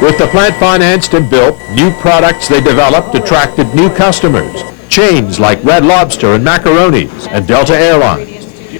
With the plant financed and built, new products they developed attracted new customers. Chains like Red Lobster and Macaroni's and Delta Airlines.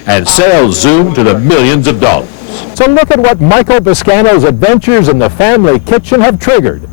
And sales zoomed to the millions of dollars. So look at what Michael Biscano's adventures in the family kitchen have triggered.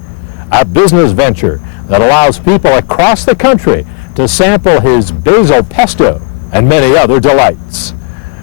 A business venture that allows people across the country to sample his basil pesto and many other delights.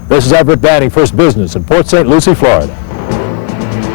This is Everett Banning, First Business in Port St. Lucie, Florida.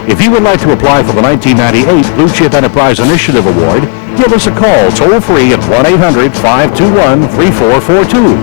If you would like to apply for the 1998 Blue Chip Enterprise Initiative Award, give us a call toll-free at 1-800-521-3442.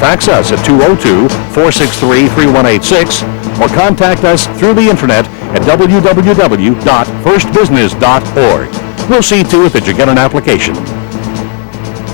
Fax us at 202-463-3186 or contact us through the internet at www.firstbusiness.org. We'll see to it that you get an application.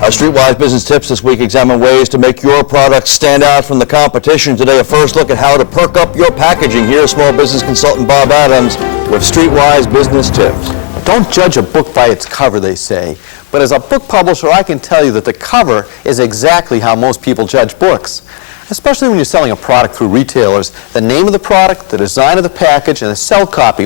Our Streetwise Business Tips this week examine ways to make your products stand out from the competition. Today, a first look at how to perk up your packaging. Here's small business consultant Bob Adams with Streetwise Business Tips. Don't judge a book by its cover, they say. But as a book publisher, I can tell you that the cover is exactly how most people judge books. Especially when you're selling a product through retailers, the name of the product, the design of the package, and the sell copy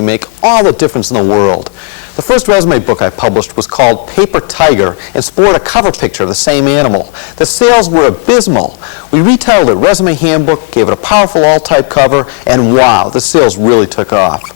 make all the difference in the world. The first resume book I published was called Paper Tiger and sported a cover picture of the same animal. The sales were abysmal. We retitled it Resume Handbook, gave it a powerful alt-type cover, and wow, the sales really took off.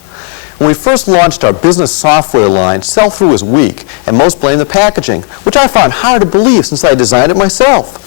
When we first launched our business software line, sell-through was weak, and most blamed the packaging, which I found hard to believe since I designed it myself.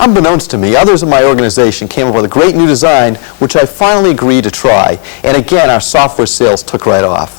Unbeknownst to me, others in my organization came up with a great new design, which I finally agreed to try, and again, our software sales took right off.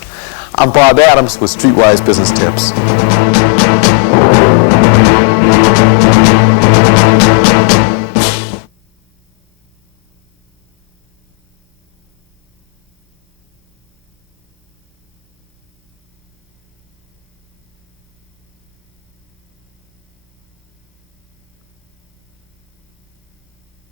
I'm Bob Adams with Streetwise Business Tips.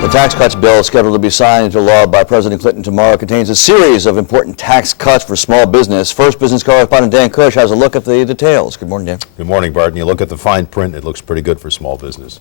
The tax cuts bill scheduled to be signed into law by President Clinton tomorrow contains a series of important tax cuts for small business. First Business correspondent Dan Cush has a look at the details. Good morning, Dan. Good morning, Bart. And you look at the fine print, it looks pretty good for small business.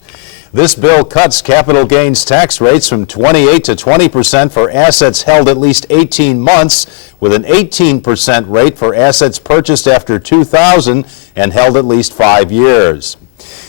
This bill cuts capital gains tax rates from 28 to 20% for assets held at least 18 months, with an 18% rate for assets purchased after 2000 and held at least 5 years.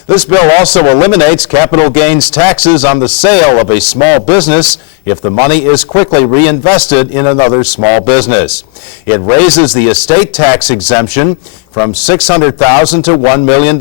This bill also eliminates capital gains taxes on the sale of a small business if the money is quickly reinvested in another small business. It raises the estate tax exemption from $600,000 to $1 million,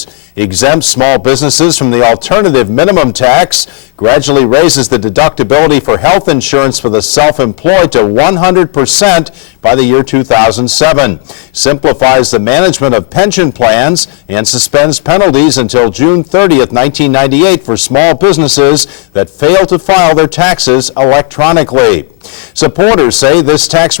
exempts small businesses from the alternative minimum tax, gradually raises the deductibility for health insurance for the self-employed to 100% by the year 2007, simplifies the management of pension plans, and suspends penalties until June 30th, 1998 for small businesses that fail to file their taxes electronically. Supporters say this tax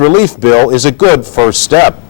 relief bill is a good first step.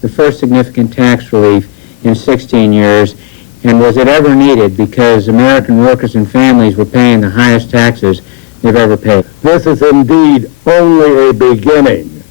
The first significant tax relief in 16 years, and was it ever needed, because American workers and families were paying the highest taxes they've ever paid. This is indeed only a beginning.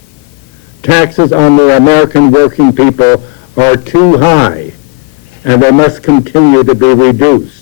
Taxes on the American working people are too high, and they must continue to be reduced.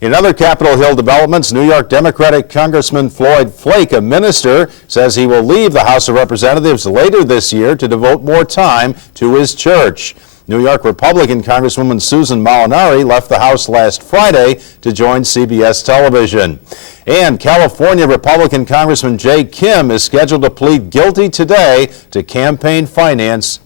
In other Capitol Hill developments, New York Democratic Congressman Floyd Flake, a minister, says he will leave the House of Representatives later this year to devote more time to his church. New York Republican Congresswoman Susan Molinari left the House last Friday to join CBS television. And California Republican Congressman Jay Kim is scheduled to plead guilty today to campaign finance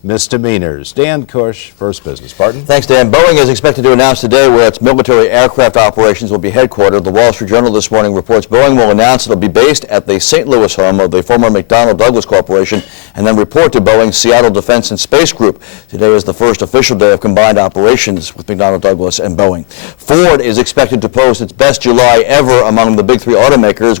misdemeanors. Dan Cush, First Business. Pardon? Thanks, Dan. Boeing is expected to announce today where its military aircraft operations will be headquartered. The Wall Street Journal this morning reports Boeing will announce it'll be based at the St. Louis home of the former McDonnell Douglas Corporation and then report to Boeing's Seattle Defense and Space Group. Today is the first official day of combined operations with McDonnell Douglas and Boeing. Ford is expected to post its best July ever among the big three automakers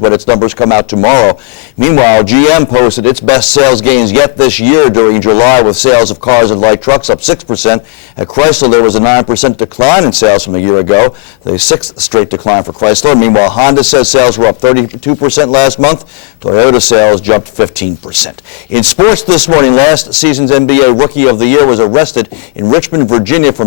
when its numbers come out tomorrow. Meanwhile, GM posted its best sales gains yet this year during July, with sales of cars and light trucks up 6%. At Chrysler, there was a 9% decline in sales from a year ago, the sixth straight decline for Chrysler. Meanwhile, Honda says sales were up 32% last month. Toyota sales jumped 15%. In sports this morning, last season's NBA Rookie of the Year was arrested in Richmond, Virginia for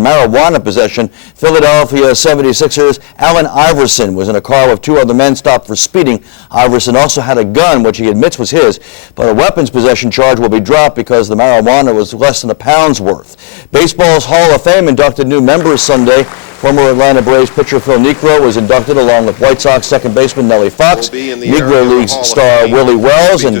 marijuana possession. Philadelphia 76ers Allen Iverson was in a car with two other men stopped for speeding. Iverson also had a gun, which he admits was his, but a weapons possession charge will be dropped because the marijuana was less than a pound's worth. Baseball's Hall of Fame inducted new members Sunday. Former Atlanta Braves pitcher Phil Niekro was inducted along with White Sox second baseman Nellie Fox, Negro Leagues star Willie Wells, and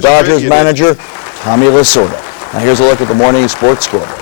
Dodgers manager Tommy Lasorda. Now here's a look at the morning sports scoreboard.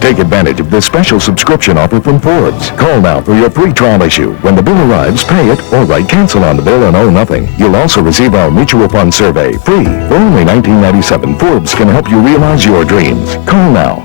Take advantage of this special subscription offer from Forbes. Call now for your free trial issue. When the bill arrives, pay it or write cancel on the bill and owe nothing. You'll also receive our mutual fund survey free. For only $19.97, Forbes can help you realize your dreams. Call now.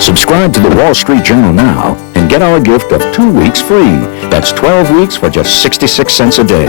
Subscribe to the Wall Street Journal now and get our gift of 2 weeks free. That's 12 weeks for just 66 cents a day.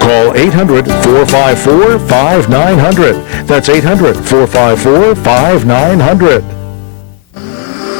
Call 800-454-5900. That's 800-454-5900.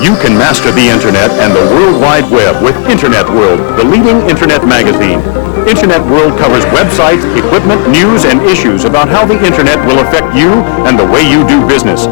You can master the Internet and the World Wide Web with Internet World, the leading Internet magazine. Internet World covers websites, equipment, news, and issues about how the Internet will affect you and the way you do business.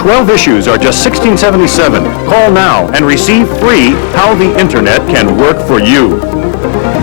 12 issues are just $16.77. Call now and receive free How the Internet Can Work for You.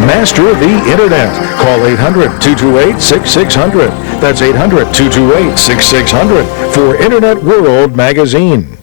Master the Internet. Call 800-228-6600. That's 800-228-6600 for Internet World magazine.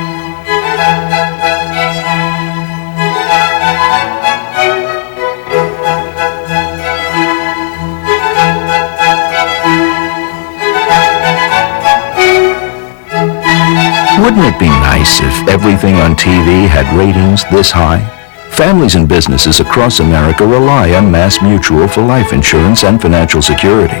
Wouldn't it be nice if everything on TV had ratings this high? Families and businesses across America rely on Mass Mutual for life insurance and financial security.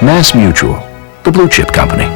Mass Mutual, the blue chip company.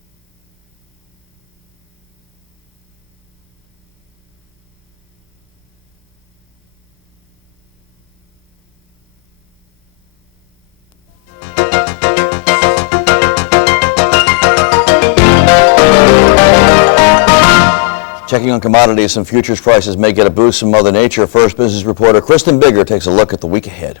Checking on commodities, some futures prices may get a boost from Mother Nature. First Business reporter Kristen Bigger takes a look at the week ahead.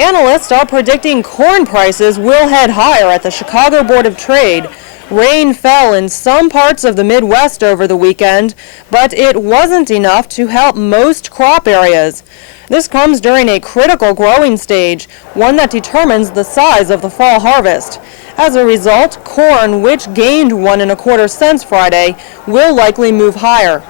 Analysts are predicting corn prices will head higher at the Chicago Board of Trade. Rain fell in some parts of the Midwest over the weekend, but it wasn't enough to help most crop areas. This comes during a critical growing stage, one that determines the size of the fall harvest. As a result, corn, which gained 1 1/4 cents Friday, will likely move higher.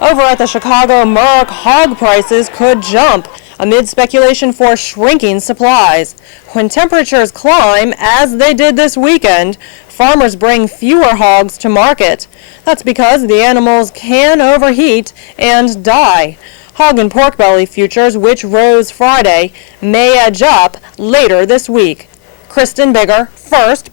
Over at the Chicago Merck, hog prices could jump amid speculation for shrinking supplies. When temperatures climb, as they did this weekend, farmers bring fewer hogs to market. That's because the animals can overheat and die. Hog and pork belly futures, which rose Friday, may edge up later this week. Kristen Bigger, First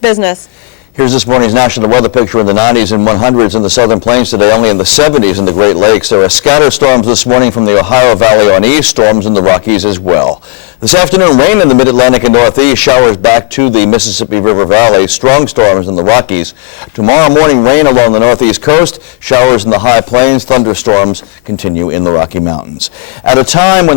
Business. Here's this morning's national weather picture in the 90s and 100s in the southern plains today, only in the 70s in the Great Lakes. There are scattered storms this morning from the Ohio Valley on east, storms in the Rockies as well. This afternoon, rain in the mid-Atlantic and northeast, showers back to the Mississippi River Valley, strong storms in the Rockies. Tomorrow morning, rain along the northeast coast, showers in the high plains, thunderstorms continue in the Rocky Mountains. At a time when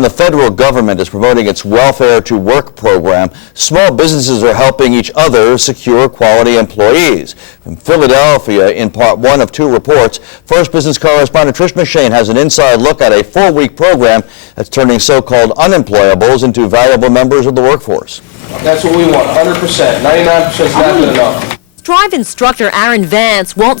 the federal government is promoting its Welfare to Work program, small businesses are helping each other secure quality employees. From Philadelphia, in part one of 2 reports, First Business correspondent Trish McShane has an inside look at a 4-week program that's turning so-called unemployables into valuable members of the workforce. That's what we want, 100%. 99% is not good enough. Strive instructor Aaron Vance won't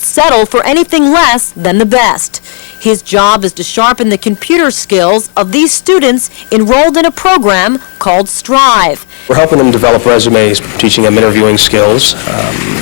settle for anything less than the best. His job is to sharpen the computer skills of these students enrolled in a program called Strive. We're helping them develop resumes, teaching them interviewing skills,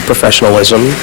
professionalism,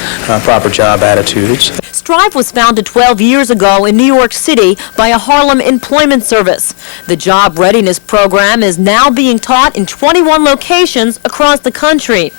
proper job attitudes. Strive was founded 12 years ago in New York City by a Harlem employment service. The job readiness program is now being taught in 21 locations across the country.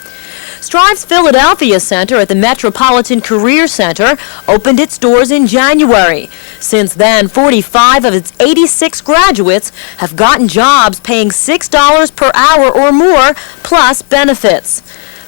Strive's Philadelphia Center at the Metropolitan Career Center opened its doors in January. Since then, 45 of its 86 graduates have gotten jobs paying $6 per hour or more, plus benefits.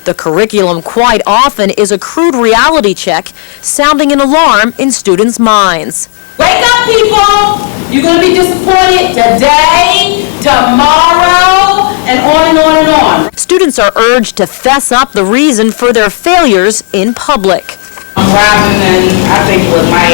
The curriculum quite often is a crude reality check, sounding an alarm in students' minds. Wake up, people! You're going to be disappointed today, tomorrow, and on and on and on. Students are urged to fess up the reason for their failures in public. I'm rather than, I think it was my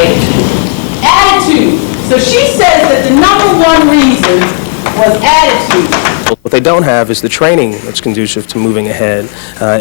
attitude. So she says that the #1 reason was attitude. What they don't have is the training that's conducive to moving ahead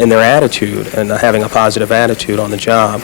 in their attitude and having a positive attitude on the job.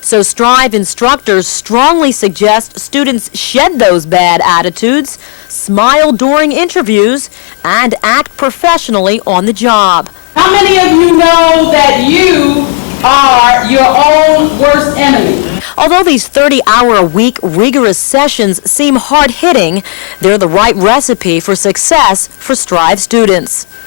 So Strive instructors strongly suggest students shed those bad attitudes, smile during interviews, and act professionally on the job. How many of you know that you are your own worst enemy? Although these 30-hour-a-week rigorous sessions seem hard-hitting, they're the right recipe for success for Strive students.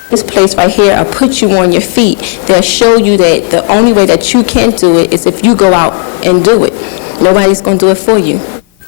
This place right here will put you on your feet. They'll show you that the only way that you can do it is if you go out and do it. Nobody's going to do it for you.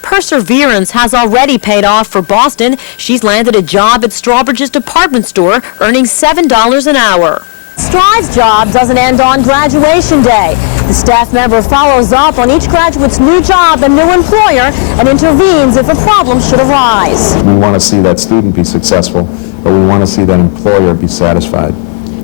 Perseverance has already paid off for Boston. She's landed a job at Strawbridge's department store, earning $7 an hour. Strive's job doesn't end on graduation day. The staff member follows up on each graduate's new job and new employer and intervenes if a problem should arise. We want to see that student be successful, but we want to see that employer be satisfied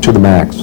to the max.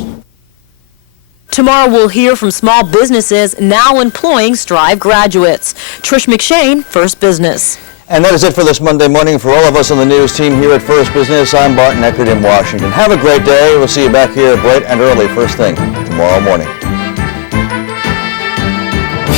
Tomorrow we'll hear from small businesses now employing Strive graduates. Trish McShane, First Business. And that is it for this Monday morning. For all of us on the news team here at First Business, I'm Barton Eckert in Washington. Have a great day. We'll see you back here bright and early first thing tomorrow morning.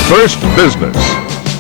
First Business,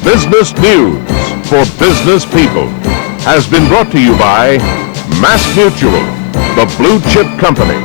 business news for business people, has been brought to you by Mass Mutual, the Blue Chip Company,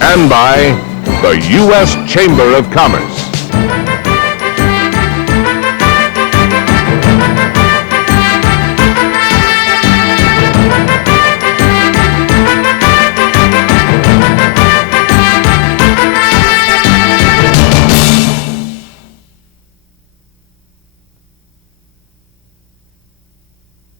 and by the U.S. Chamber of Commerce.